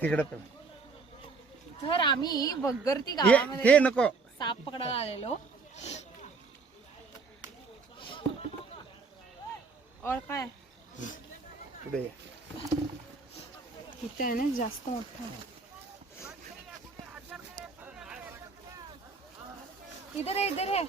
तिकडे तर आम्ही वग्गर्ती गावामध्ये हे नको साप पकडायला आलेलो. और काय पुढे इथे आहे ना जास्त मोठा आहे. इधर है इधर है.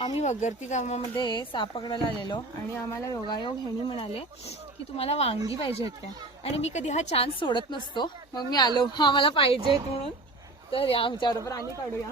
आम्ही वग्गर्ती गावामध्ये साप पकडायला आलेलो आणि आम्हाला योगायोग ह्यांनी म्हणाले की तुम्हाला वांगी पाहिजे आहेत काय. आणि मी कधी हा चान्स सोडत नसतो. मग मी आलो हा मला पाहिजे म्हणून. तर या आमच्याबरोबर आणि काढूया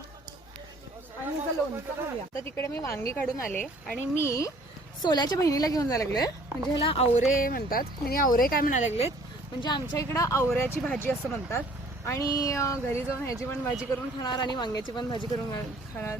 आणि हिचं लोणचं करूया. तर तिकडे मी वांगी काढून आले आणि मी सोल्याच्या बहिणीला घेऊन जायला लागले. म्हणजे ह्याला आवरे म्हणतात. ह्याने आवरे काय म्हणायला लागलेत म्हणजे आमच्या इकडं आवऱ्याची भाजी असं म्हणतात. आणि घरी जाऊन ह्याची पण भाजी करून खाणार आणि वांग्याची पण भाजी करून खाणार.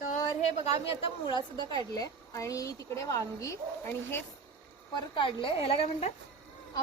तर हे बघा मी आता मुळा सुद्धा काढले आणि तिकडे वांगी आणि हे पर काढले. ह्याला काय म्हणतात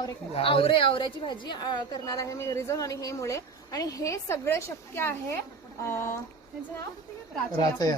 आवऱ्याची भाजी करणार आहे मी घरी जाऊन. आणि हे मुळे आणि हे सगळं शक्य आहे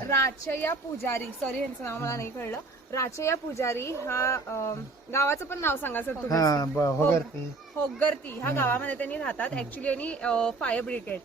राचया पुजारी. सॉरी यांचं नाव मला नाही कळलं. राचया पुजारी हा गावाचं पण नाव सांगा सर तुम्ही. होगर्ती ह्या गावामध्ये त्यांनी राहतात. ऍक्च्युली यांनी फायर ब्रिगेड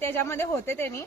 त्याच्यामध्ये होते. त्यांनी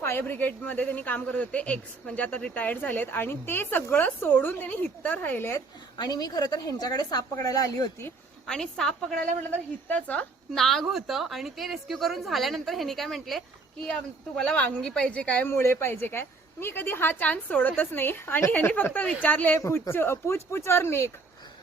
फायर ब्रिगेड मध्ये त्यांनी काम करत होते. म्हणजे आता रिटायर्ड झालेत आणि ते सगळं सोडून त्यांनी हित्तर राहिलेत. आणि मी खरं तर ह्यांच्याकडे साप पकडायला आली होती. आणि साप पकडायला म्हटलं तर हित्ताचं नाग होतं आणि ते रेस्क्यू करून झाल्यानंतर ह्यांनी काय म्हटले की तुम्हाला वांगी पाहिजे काय मुळे पाहिजे काय. मी कधी हा चान्स सोडतच नाही. आणि ह्यांनी फक्त विचारले पूछ पूछ और नेक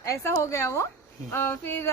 ऐसा हो गया वो. फिर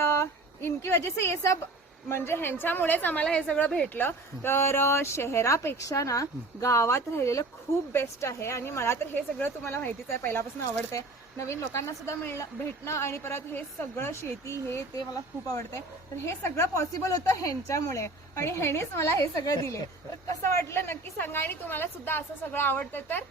इनकी वजह से ये सब म्हणजे ह्यांच्यामुळेच आम्हाला हे सगळं भेटलं. तर शहरापेक्षा ना गावात राहिलेलं खूप बेस्ट आहे. आणि मला तर हे सगळं तुम्हाला माहितीच आहे पहिल्यापासून आवडतंय. नवीन लोकांना सुद्धा भेटणं आणि परत हे सगळं शेती हे ते मला खूप आवडतंय. तर हे सगळं पॉसिबल होतं ह्यांच्यामुळे आणि ह्यानेच मला हे सगळं दिले. तर कसं वाटलं नक्की सांगा. आणि तुम्हाला सुद्धा असं सगळं आवडतं तर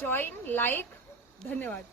जॉईन लाईक. धन्यवाद.